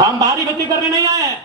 हम भारी भक्ति करने नहीं आए हैं,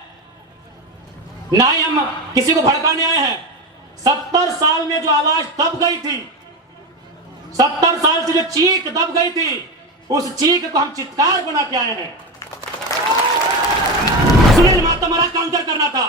ना ही हम किसी को भड़काने आए हैं। 70 साल में जो आवाज दब गई थी, 70 साल से जो चीख दब गई थी, उस चीख को हम चित्कार बना के आए हैं। सुनील महतो हमारा काउंटर करना था,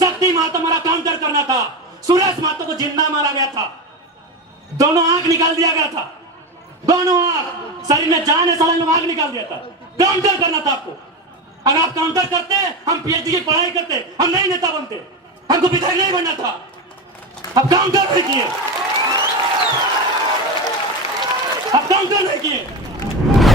शक्ति महतो हमारा काउंटर करना था, सुरेश महतो को जिंदा मारा गया था, दोनों आंख निकाल दिया गया था, दोनों आंख, शरीर में जान है, साला आंख निकाल दिया था। काउंटर करना था आपको। अगर आप काउंटर करते, हम पीएचडी की पढ़ाई करते, हम नहीं नेता बनते, हमको विधायक नहीं बनना था। अब काउंटर नहीं किए, अब काउंटर नहीं किए।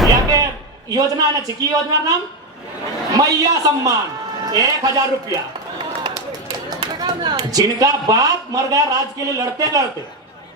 यहाँ के योजना है, चिकी योजना नाम मैया सम्मान 1000 रुपया। जिनका बाप मर गया राज के लिए लड़ते लड़ते,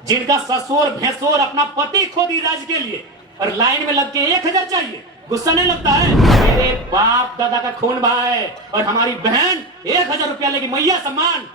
जिनका ससुर भैंसुर अपना पति खो दी राज के लिए, और लाइन में लग के 1000 चाहिए, गुस्सा नहीं लगता है? मेरे बाप दादा का खून बहा है और हमारी बहन 1000 रुपया लेगी मैया सम्मान।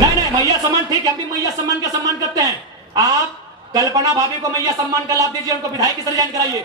नहीं, मैया सम्मान ठीक है, हम भी मैया सम्मान का सम्मान करते हैं। आप कल्पना भाभी को मैया सम्मान का लाभ दीजिए, उनको विधायक से रिजाइन कराइए।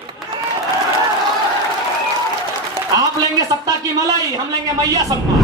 आप लेंगे सत्ता की मलाई, हम लेंगे मैया सम्मान।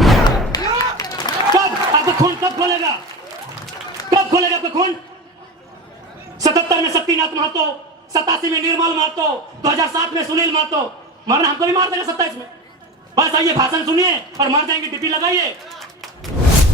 कब आपका खून कब खोलेगा? कब खोलेगा आपका खून? 77 में शक्तिनाथ महतो, 87 में निर्मल महतो, 2007 में सुनील महतो। मरना हमको भी मार देगा 27 में। बस आइए, भाषण सुनिए और मर जाएंगे, डिप्टी लगाइए।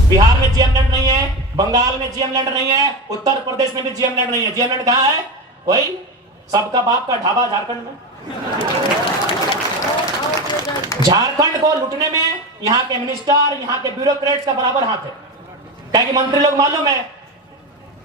बिहार में जीएम लैंड नहीं है, बंगाल में जीएम लैंड नहीं है, उत्तर प्रदेश में भी जीएम लैंड नहीं है। जीएम लैंड कहां है? वही सबका बाप का ढाबा झारखंड में। झारखंड को लूटने में यहाँ के मिनिस्टर, यहाँ के ब्यूरोक्रेट्स का बराबर हाथ है। क्या कि मंत्री लोग मालूम है,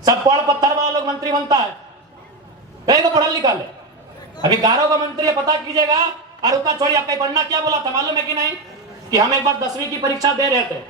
सब पढ़ पत्थर वाला लोग मंत्री बनता है, कहीं को पढ़ा लिखा ले। अभी गारो का मंत्री है, पता कीजिएगा। और उतना छोड़िए, आपका पढ़ना क्या बोला था मालूम है कि नहीं? कि हम एक बार 10वीं की परीक्षा दे रहे थे,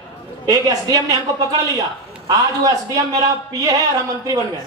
एक एसडीएम ने हमको पकड़ लिया। आज वो एसडीएम मेरा पीए है और हम मंत्री बन गए।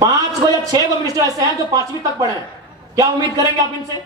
5 या 6 मिनिस्टर ऐसे हैं जो 5वीं तक पढ़े हैं। क्या उम्मीद करेंगे आप इनसे?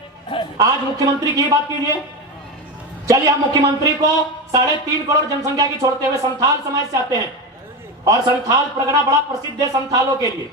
आज मुख्यमंत्री की बात कीजिए। चलिए, हम मुख्यमंत्री को 3.5 करोड़ जनसंख्या की छोड़ते हुए संथाल समाज से आते हैं, और संथाल परगना बड़ा प्रसिद्ध है संथालों के लिए।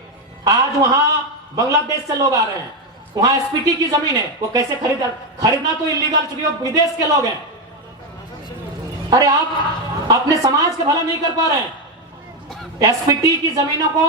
आज वहां बांग्लादेश से लोग आ रहे हैं, वहां एसपीटी की जमीन है, वो कैसे खरीदना तो इलीगल, चूंकि वो विदेश के लोग हैं। अरे आप अपने समाज का भला नहीं कर पा रहे हैं, एसपीटी की जमीनों को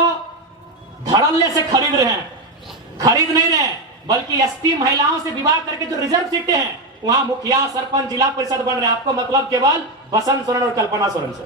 धड़ल्ले से खरीद रहे हैं। खरीद नहीं रहे हैं, बल्कि एसटी महिलाओं से विवाह करके जो रिजर्व सीटें हैं, वहां मुखिया, सरपंच, जिला परिषद बन रहे हैं। आपको मतलब केवल बसंत सोरेन और कल्पना सोरेन से।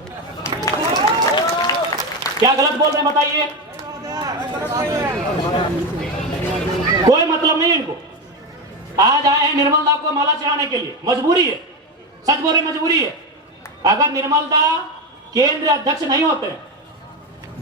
क्या गलत बोल रहे हैं बताइए? कोई मतलब नहीं है इनको। आज आए हैं निर्मल दा को माला चढ़ाने के लिए, मजबूरी है, सच बोल रहे, मजबूरी है। अगर निर्मल दा केंद्रीय अध्यक्ष नहीं होते,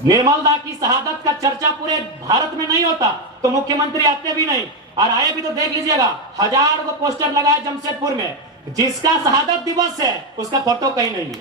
निर्मल दा की शहादत का चर्चा पूरे भारत में नहीं होता, तो मुख्यमंत्री आते भी नहीं। और आए भी तो देख लीजिएगा, 1000 को पोस्टर लगाए जमशेदपुर में, जिसका शहादत दिवस है उसका फोटो कहीं नहीं है।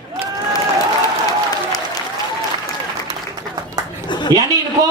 यानी इनको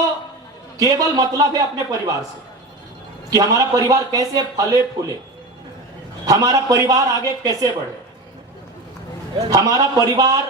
केवल मतलब है अपने परिवार से, कि हमारा परिवार कैसे फले फूले, हमारा परिवार आगे कैसे बढ़े, हमारा परिवार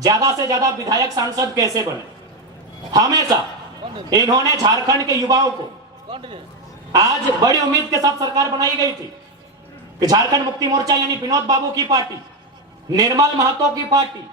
ज्यादा से ज्यादा विधायक सांसद कैसे बने। हमेशा इन्होंने झारखंड के युवाओं को, आज बड़ी उम्मीद के साथ सरकार बनाई गई थी कि झारखंड मुक्ति मोर्चा यानी विनोद बाबू की पार्टी, निर्मल महतो की पार्टी,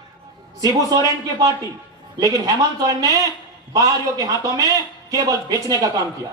शिबू सोरेन की पार्टी, लेकिन हेमंत सोरेन ने बाहरियों के हाथों में केवल बेचने का काम किया।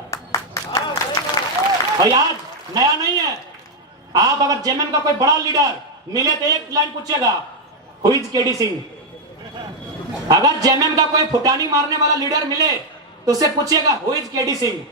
और आज नया नहीं है। आप अगर जेएमएम का कोई बड़ा लीडर मिले तो एक लाइन पूछेगा, हु इज केडी सिंह। अगर जेएमएम का कोई फुटानी मारने वाला लीडर मिले तो उससे पूछेगा, who is KD Singh.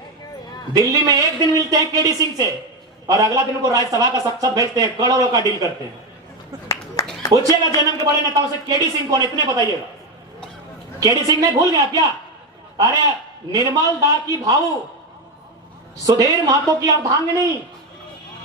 Delhi में एक दिन मिलते हैं केडी सिंह से, और अगला दिन उनको राज्यसभा का सख्त भेजते हैं, करोड़ों का डील करते हैं। पूछिएगा जेएमएम के बड़े नेताओं से, केडी सिंह कौन, इतने बताइएगा। केडी सिंह ने भूल गया क्या? अरे निर्मल दा की भाऊ सुधीर महतो की अर्धांगिनी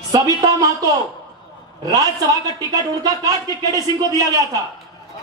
सविता महतो, राज्यसभा का टिकट उनका काट के केडी सिंह को दिया गया था।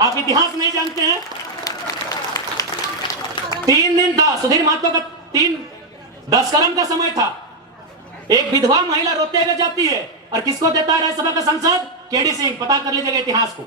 आप इतिहास नहीं जानते हैं? 3 दिन था सुधीर महतो का, 10 कलम का समय था। एक विधवा महिला रोते हुए जाती है, और किसको देता है राज्यसभा का सांसद? केडी सिंह। पता कर लीजिएगा इतिहास को,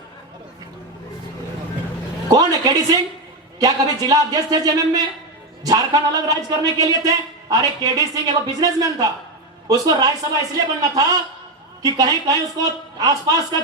कौन है केडी सिंह। क्या कभी जिला अध्यक्ष थे जेएमएम में? झारखंड अलग राज्य करने के लिए थे। अरे केडी सिंह एक बिजनेसमैन था, उसको राज्यसभा इसलिए बनना था कि कहीं कहीं उसको आसपास का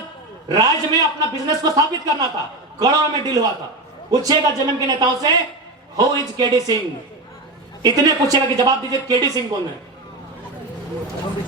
राज्य में अपना बिजनेस को स्थापित करना था। करोड़ों में डील हुआ था। पूछेगा जेएमएम के नेताओं से, हु इज केडी सिंह, इतने पूछेगा कि जवाब दीजिए केडी सिंह कौन है।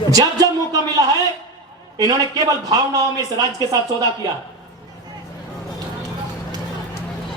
जब जब मौका मिला है इन्होंने केवल भावनाओं में इस राज्य के साथ सौदा किया।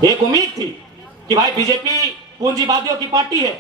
एक उम्मीद थी कि भाई बीजेपी पूंजीवादियों की पार्टी है,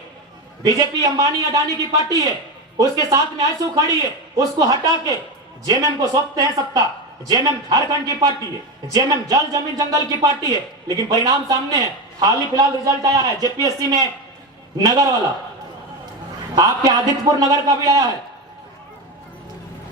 बीजेपी अंबानी अडानी की पार्टी है, उसके साथ में आंसू खड़ी है, उसको हटा के जेएमएम को सौंपते हैं सत्ता। जेएमएम झारखंड की पार्टी है, जेएमएम जल जमीन जंगल की पार्टी है। लेकिन परिणाम सामने है, हाल ही फिलहाल रिजल्ट आया है जेपीएससी में, नगर वाला आपके आदित्यपुर नगर का भी आया है।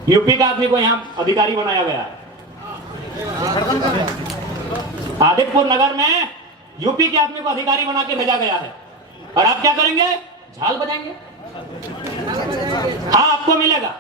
यूपी का आदमी को यहां अधिकारी बनाया गया है। आदित्यपुर नगर में यूपी के आदमी को अधिकारी बना के भेजा गया है। और आप क्या करेंगे? झाल बजाएंगे। हाँ, आपको मिलेगा।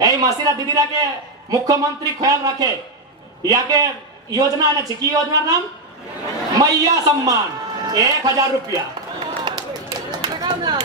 ऐ मासीरा दीदीरा के मुख्यमंत्री ख्याल रखे, या के योजना ने की योजना नाम मैया सम्मान 1000 रुपया।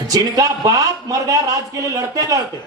जिनका बाप मर गया राज के लिए लड़ते लड़ते,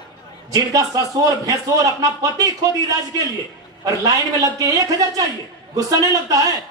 जिनका ससुर भैंसुर अपना पति खो दी राज के लिए, और लाइन में लग के 1000 चाहिए, गुस्सा नहीं लगता है?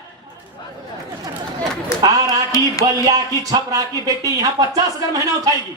आरा की, बलिया की, छपरा की बेटी यहाँ 50,000 महीना उठाएगी।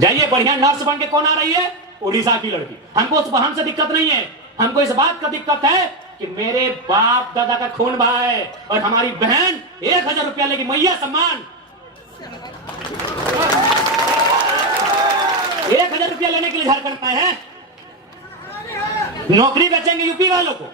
जाइए, बढ़िया नर्स बन के कौन आ रही है? उड़ीसा की लड़की। हमको उस बहन से दिक्कत नहीं है, हमको इस बात का दिक्कत है कि मेरे बाप दादा का खून बहा है और हमारी बहन 1000 रुपया लेगी, मैया सम्मान। 1000 रुपया लेने के लिए झारखंड में है। नौकरी बेचेंगे यूपी वालों को,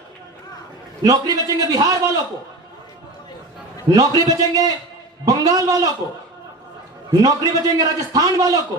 नौकरी बेचेंगे बिहार वालों को, नौकरी बेचेंगे बंगाल वालों को, नौकरी बेचेंगे राजस्थान वालों को,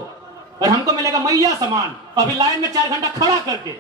और हमको मिलेगा मैया सम्मान। अभी लाइन में 4 घंटा खड़ा करके।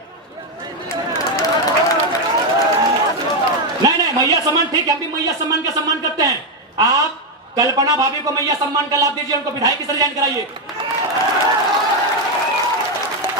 नहीं, मैया सम्मान ठीक है, हम भी मैया सम्मान का सम्मान करते हैं। आप कल्पना भाभी को मैया सम्मान का लाभ दीजिए, उनको विधायक से रिजाइन कराइए।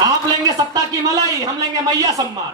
आप लेंगे सत्ता की मलाई, हम लेंगे मैया सम्मान।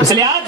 इसलिए आज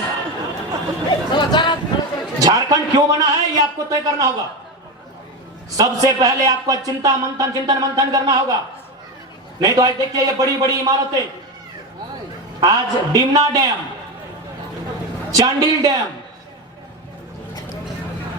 झारखंड क्यों बना है ये आपको तय करना होगा। सबसे पहले आपको चिंतन मंथन करना होगा। नहीं तो आज देखिए ये बड़ी बड़ी इमारतें, आज Dimna dam, Chandil dam,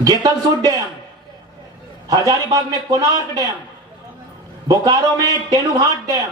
Getalsud dam, Hazaribagh में कोणार्क डैम, बोकारो में तेनुघाट डैम,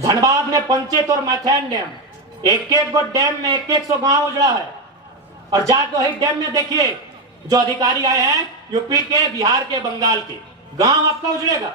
धनबाद में पंचेत और मैथैन डैम, एक एक गो डैम में 100 गांव उजड़ा है। और जाकर वही डैम में देखिए जो अधिकारी आए हैं यूपी के, बिहार के, बंगाल के, गांव आपका उजड़ेगा।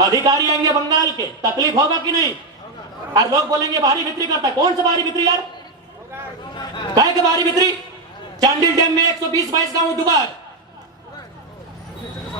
अधिकारी आएंगे बंगाल के, तकलीफ होगा कि नहीं? और लोग बोलेंगे बाहरी बिक्री करता है। कौन सा बाहरी बिक्री यार? काहे के बाहरी बिक्री? चांडिल डैम में 120-22 गांव डूबा है।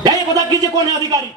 जाइए पता कीजिए कौन है अधिकारी।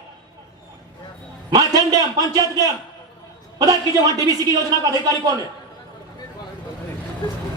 मैथन डैम, पंचायत डैम, पता कीजिए वहां डीवीसी की योजना का अधिकारी कौन है।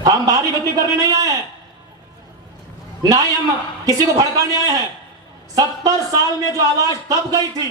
हम बाहरी बिक्री करने नहीं आए हैं, ना ही हम किसी को भड़काने आए हैं। 70 साल में जो आवाज दब गई थी,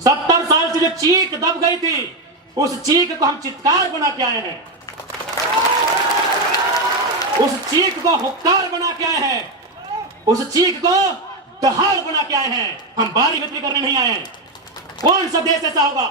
70 साल से जो चीख दब गई थी, उस चीख को हम चित्कार बना के आए हैं, उस चीख को हुक्कार बना के आए हैं, उस चीख को दहाड़ बना के आए हैं। हम बाहरी बिक्री करने नहीं आए हैं। कौन सा देश ऐसा होगा,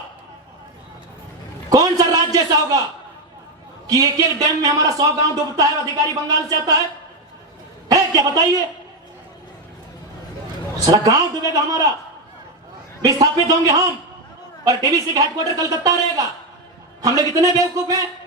कौन सा राज्य ऐसा होगा कि एक एक डैम में हमारा 100 गांव डूबता है, अधिकारी बंगाल से आता है क्या? बताइए, सारा गांव डूबेगा हमारा, विस्थापित होंगे हम, और डीवीसी का हेडक्वार्टर कलकत्ता रहेगा। हम लोग इतने बेवकूफ हैं।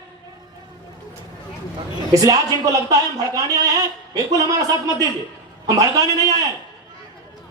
इसलिए आज जिनको लगता है हम भड़काने आए हैं, बिल्कुल हमारा साथ मत दीजिए। हम भड़काने नहीं आए हैं।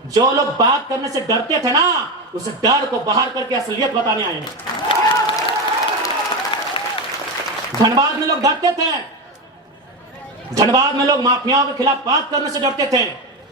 जो लोग बात करने से डरते थे ना, उस डर को बाहर करके असलियत बताने आए हैं। धनबाद में लोग डरते थे, धनबाद में लोग माफियाओं के खिलाफ बात करने से डरते थे,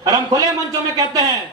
और हम खुले मंचों में कहते हैं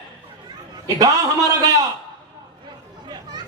कि गांव हमारा गया,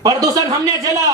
प्रदूषण हमने झेला,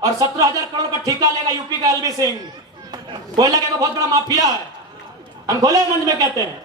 और 17,000 करोड़ का ठेका लेगा यूपी का एलबी सिंह, कोयला का बहुत बड़ा माफिया है। हम खुले मंच में कहते हैं।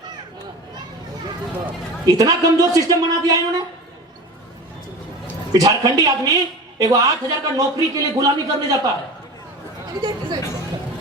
इतना कमजोर सिस्टम बना दिया इन्होंने। झारखंडी आदमी एक 8,000 का नौकरी के लिए गुलामी करने जाता है।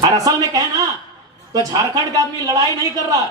और असल में कहे ना तो झारखंड का आदमी लड़ाई नहीं कर रहा है,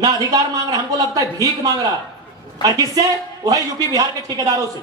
ना अधिकार मांग रहा है, हमको लगता है भीख मांग रहा है। और किससे? वह यूपी बिहार के ठेकेदारों से।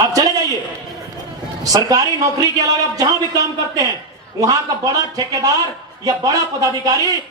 आप चले जाइए सरकारी नौकरी के अलावा आप जहां भी काम करते हैं, वहां का बड़ा ठेकेदार या बड़ा पदाधिकारी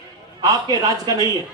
आपके राज्य का नहीं है।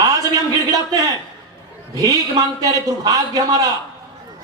आज भी हम गिड़गिड़ाते हैं, भीख मांगते हैं। दुर्भाग्य हमारा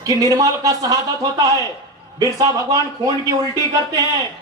कि निर्मल का शहादत होता है, बिरसा भगवान खून की उल्टी करते हैं।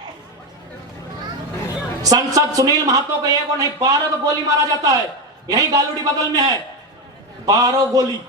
संसद सुनील महतो को एक और नहीं 12 गोली मारा जाता है। यही गालूडी बगल में है, 12 गोली।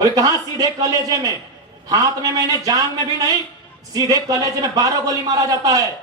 अभी कहां? सीधे कलेजे में, हाथ में मैंने, जान में भी नहीं, सीधे कलेजे में 12 गोली मारा जाता है।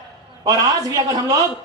और आज भी अगर हम लोग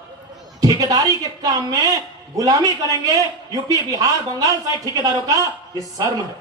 ठेकेदारी के काम में गुलामी करेंगे, यूपी बिहार बंगाल साइड ठेकेदारों का, ये शर्म है।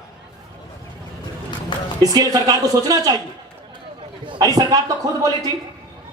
इसके लिए सरकार को सोचना चाहिए। अरे सरकार तो खुद बोली थी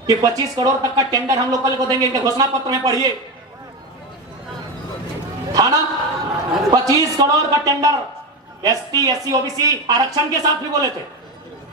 कि 25 करोड़ तक का टेंडर हम लोग कल को देंगे। इनके घोषणा पत्र में पढ़िए, था ना 25 करोड़ का टेंडर एसटी एससी ओबीसी आरक्षण के साथ भी बोले थे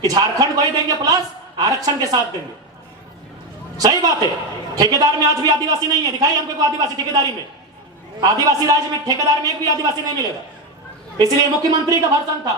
कि झारखंड को ही देंगे प्लस आरक्षण के साथ देंगे। सही बात है, ठेकेदार में आज भी आदिवासी नहीं है। दिखाइए हमको आदिवासी ठेकेदारी में, आदिवासी राज्य में ठेकेदार में एक भी आदिवासी नहीं मिलेगा। इसलिए मुख्यमंत्री का भाषण था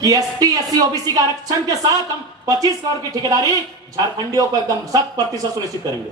कि एसटी एससी ओबीसी का आरक्षण के साथ हम 25 करोड़ की ठेकेदारी झारखंडियों को एकदम 100% सुनिश्चित करेंगे।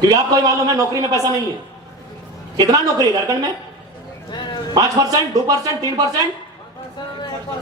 क्योंकि आपको मालूम है नौकरी में पैसा नहीं है। कितना नौकरी है झारखंड में? 5%, 2%, 3%,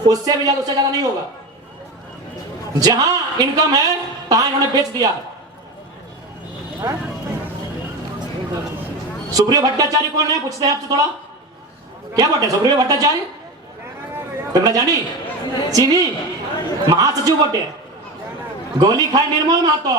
उससे भी ज्यादा, उससे ज्यादा नहीं होगा। जहां इनकम है तहां इन्होंने बेच दिया है। सुप्रियो भट्टाचार्य कौन है? पूछते हैं आपसे थोड़ा, क्या बोलते हैं सुप्रियो भट्टाचार्य? तुमने जानी? चीनी महासचिव बोलते, गोली खाए निर्मल महतो,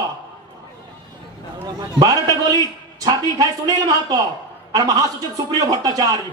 12 गोली छाती खाए सुनील महतो और महासचिव सुप्रियो भट्टाचार्य।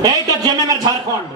यही तो जेमे में झारखंड।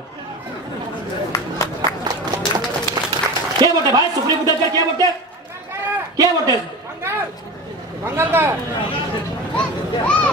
क्या बोलते भाई सुप्रियो भट्टाचार्य? क्या बोलते, क्या बोलते?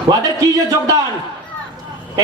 वादर की जो योगदान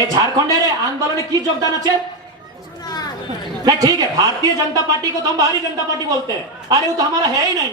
झारखंड आंदोलन की योगदान अच्छे नहीं, ठीक है। भारतीय जनता पार्टी को तो हम भारतीय जनता पार्टी बोलते हैं। अरे वो तो हमारा है ही नहीं,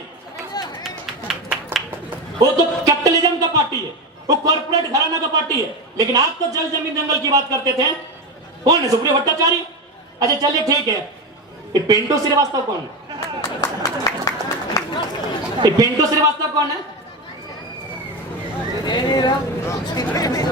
वो तो कैपिटलिज्म का पार्टी है, वो कॉर्पोरेट घराना का पार्टी है। लेकिन आप तो जल जमीन जंगल की बात करते थे। कौन है? सुप्रियो भट्टाचार्य। अच्छा चलिए ठीक है, ये पिंटू श्रीवास्तव कौन है? ये पिंटू श्रीवास्तव कौन है?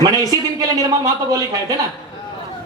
मैंने इसी दिन के लिए निर्मल महतो गोली खाए थे ना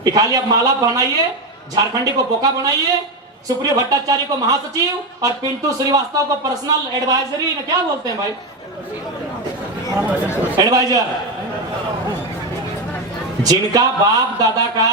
कि खाली आप माला पहनाइए, झारखंडी को बोका बनाइए, सुप्रियो भट्टाचार्य को महासचिव और पिंटू श्रीवास्तव को पर्सनल एडवाइजरी, क्या बोलते हैं भाई, एडवाइजर। जिनका बाप दादा का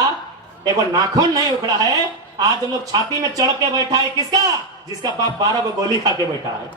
एक नाखून नहीं उखड़ा है, आज हम लोग छाती में चढ़ के बैठा है। किसका? जिसका बाप 12 को गोली खा के बैठा है,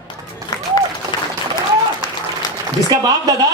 जिसका बाप दादा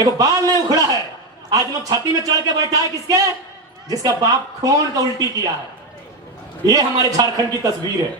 एक बाल नहीं उखड़ा है, आज लोग छाती में चढ़ के बैठा है। किसके? जिसका बाप खून का उल्टी किया है। ये हमारे झारखंड की तस्वीर है।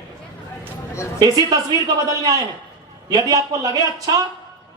इसी तस्वीर को बदलने आए हैं। यदि आपको लगे अच्छा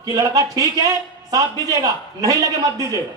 कि लड़का ठीक है, साथ दीजिएगा, नहीं लगे मत दीजिएगा,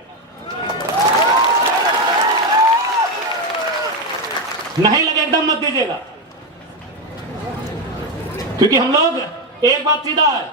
नहीं लगे एकदम मत दीजिएगा। क्योंकि हम लोग, एक बात सीधा है,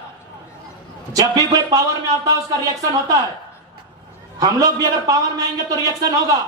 जब भी कोई पावर में आता है उसका रिएक्शन होता है। हम लोग भी अगर पावर में आएंगे तो रिएक्शन होगा।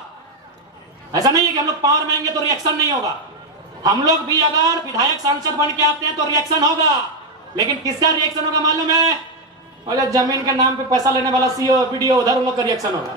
ऐसा नहीं है कि हम लोग पावर में आएंगे तो रिएक्शन नहीं होगा। हम लोग भी अगर विधायक सांसद बन के आते हैं तो रिएक्शन होगा। लेकिन किसका रिएक्शन होगा मालूम है? और जमीन के नाम पे पैसा लेने वाला सीओ वीडियो, उधर उन लोग का रिएक्शन होगा।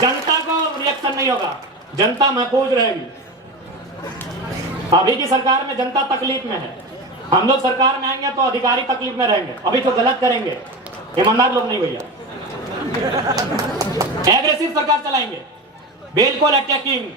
जनता को रिएक्शन नहीं होगा, जनता महफूज रहेगी। अभी की सरकार में जनता तकलीफ में है। हम लोग सरकार में आएंगे तो अधिकारी तकलीफ में रहेंगे। अभी तो गलत करेंगे, ईमानदार लोग नहीं भैया। एग्रेसिव सरकार चलाएंगे, बिल्कुल अटैकिंग।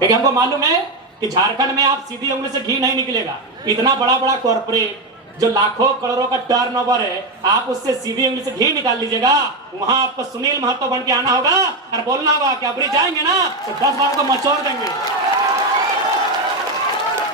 लेकिन हमको मालूम है कि झारखंड में आप सीधी उंगली से घी नहीं निकलेगा। इतना बड़ा बड़ा कॉर्पोरेट जो लाखों करोड़ों का टर्नओवर है, आप उससे सीधी उंगली से घी निकाल लीजिएगा। वहां आपको सुनील महतो बन के आना होगा और बोलना होगा कि अबरी जाएंगे ना तो 10 बार को मचोड़ देंगे।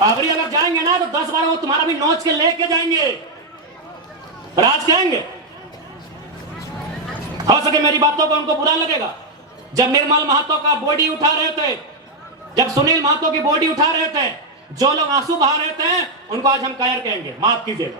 अबरी अगर जाएंगे ना तो 10 बार वो तुम्हारा भी नोच के लेके जाएंगे, राज करेंगे। हो सके मेरी बातों को उनको बुरा लगेगा। जब निर्मल महतो का बॉडी उठा रहे थे, जब सुनील महतो की बॉडी उठा रहे थे, जो लोग आंसू बहा रहे थे, उनको आज हम कायर कहेंगे, माफ कीजिएगा।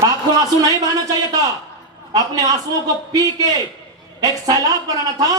आपको आंसू नहीं बहाना चाहिए था, अपने आंसुओं को पी के एक सैलाब बनाना था।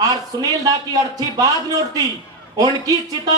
और सुनील दा की अर्थी बाद में उठती, उनकी चिता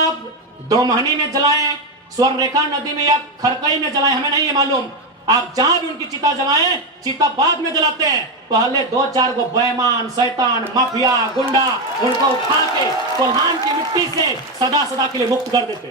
2 महीने में जलाएं, स्वर्णरेखा नदी में या खरकई में जलाएं, हमें नहीं है मालूम। आप जहां भी उनकी चिता जलाएं, चिता बाद में जलाते हैं। पहले 2-4 को बेईमान, शैतान, माफिया, गुंडा उनको उठा के कोल्हान की मिट्टी से सदा सदा के लिए मुक्त कर देते,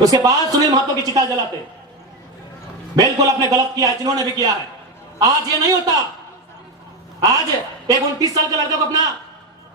उसके बाद सुनील महतो की चिता जलाते। बिल्कुल आपने गलत किया है, जिन्होंने भी किया है। आज ये नहीं होता। आज एक 29 साल के लड़के को अपना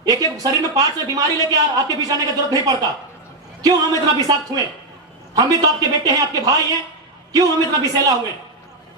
एक शरीर में पार्ट से बीमारी लेके आपके पीछे आने की जरूरत नहीं पड़ता। क्यों हम इतना विषाक्त हुए? हम भी तो आपके बेटे हैं, आपके भाई हैं, क्यों हम इतना विषैला हुए?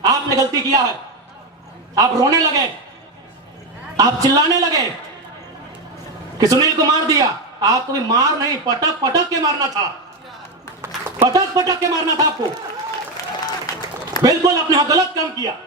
आपने गलती किया है, आप रोने लगे, आप चिल्लाने लगे कि सुनील को मार दिया। आपको भी मार नहीं, पटक पटक के मारना था, पटक पटक के मारना था आपको। बिल्कुल आपने गलत काम किया,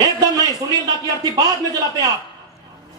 एकदम नहीं। सुनील दा की अर्थी बाद में जलाते आप,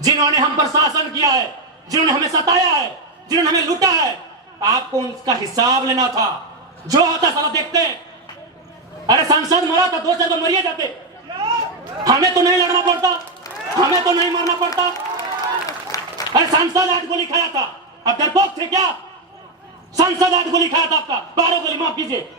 जिन्होंने हम पर शासन किया है, जिन्होंने हमें सताया है, जिन्होंने हमें लूटा है, आपको उनका हिसाब लेना था। जो होता साला देखते। अरे सांसद मरा था, 2 साल तो मरिए जाते, हमें तो नहीं लड़ना पड़ता, हमें तो नहीं मरना पड़ता। अरे सांसद 8 गोली खाया था, अब डरपोक थे क्या? सांसद 8 गोली खाया था, आपका 12 गोली, माफ कीजिए,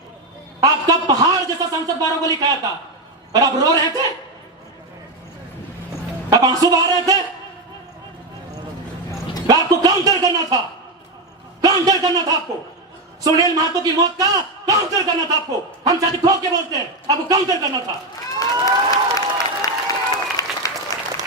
आपका पहाड़ जैसा सांसद 12 गोली खाया था, और आप रो रहे थे, अब आंसू बहा रहे थे। आपको काउंटर करना था, काउंटर करना था आपको। सुनील महतो की मौत का काउंटर करना था आपको। हम छाती ठोक के बोलते हैं, आपको काउंटर करना था।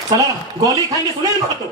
चला गोली खाएंगे सुनील महतो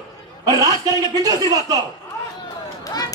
और राज करेंगे पिंटू श्रीवास्तव।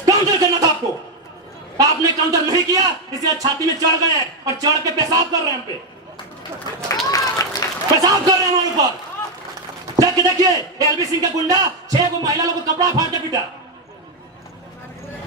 काउंटर करना था आपको, आपने काउंटर नहीं किया, इसलिए छाती में चढ़ गए और चढ़ के पेशाब कर रहे हैं, हम पे पेशाब कर रहे हैं हमारे ऊपर। देखिए एलबी सिंह का गुंडा 6 को महिला लोगों को कपड़ा फाड़ के पीटा।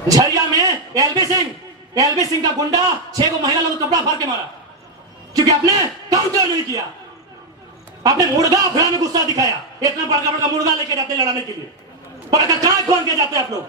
झरिया में एलबी सिंह का गुंडा 6 को महिला लोगों को कपड़ा फाड़ के मारा, क्योंकि आपने काउंटर नहीं किया। आपने मुर्गा अफरा में गुस्सा दिखाया, इतना बड़का बड़का मुर्गा लेके जाते लड़ाने के लिए, बड़का कांच बांध के जाते आप लोग।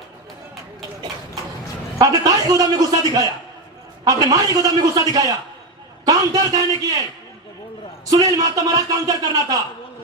आपने तारी गोदाम में गुस्सा दिखाया, आपने मारी गोदाम में गुस्सा दिखाया। काउंटर कहने की है। सुनील महतो मारा काउंटर करना था,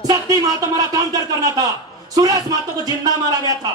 शक्ति महतो मारा काउंटर करना था, सुरेश महतो को जिंदा मारा गया था,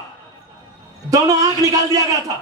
दोनों आंख निकाल दिया गया था,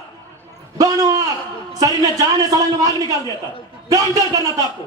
दोनों आंख, शरीर में जान है, साला आंख निकाल दिया था। काउंटर करना था आपको।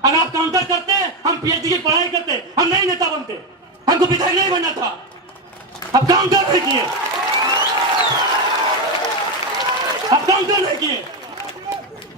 अगर आप काउंटर करते, हम पीएचडी की पढ़ाई करते, हम नहीं नेता बनते, हमको विधायक नहीं बनना था। अब काउंटर नहीं किए, अब काउंटर नहीं किए,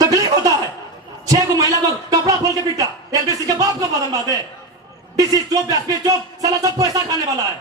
तकलीफ होता है। 6 को महिला को कपड़ा खोल के पीटा, एलबीसी के बाप को बदलवा दे। दिस इज चौक, चौक, साला सब पैसा खाने वाला है।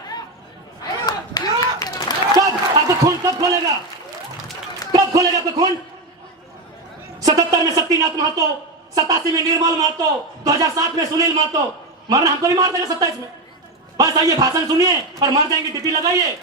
कब आपका खून कब खोलेगा? कब खोलेगा आपका खून? 77 में शक्तिनाथ महतो, 87 में निर्मल महतो, 2007 में सुनील महतो। मरना हमको भी मार देगा 27 में। बस आइए भाषण सुनिए और मर जाएंगे, डिप्टी लगाइए।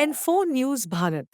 N4 news Bharat.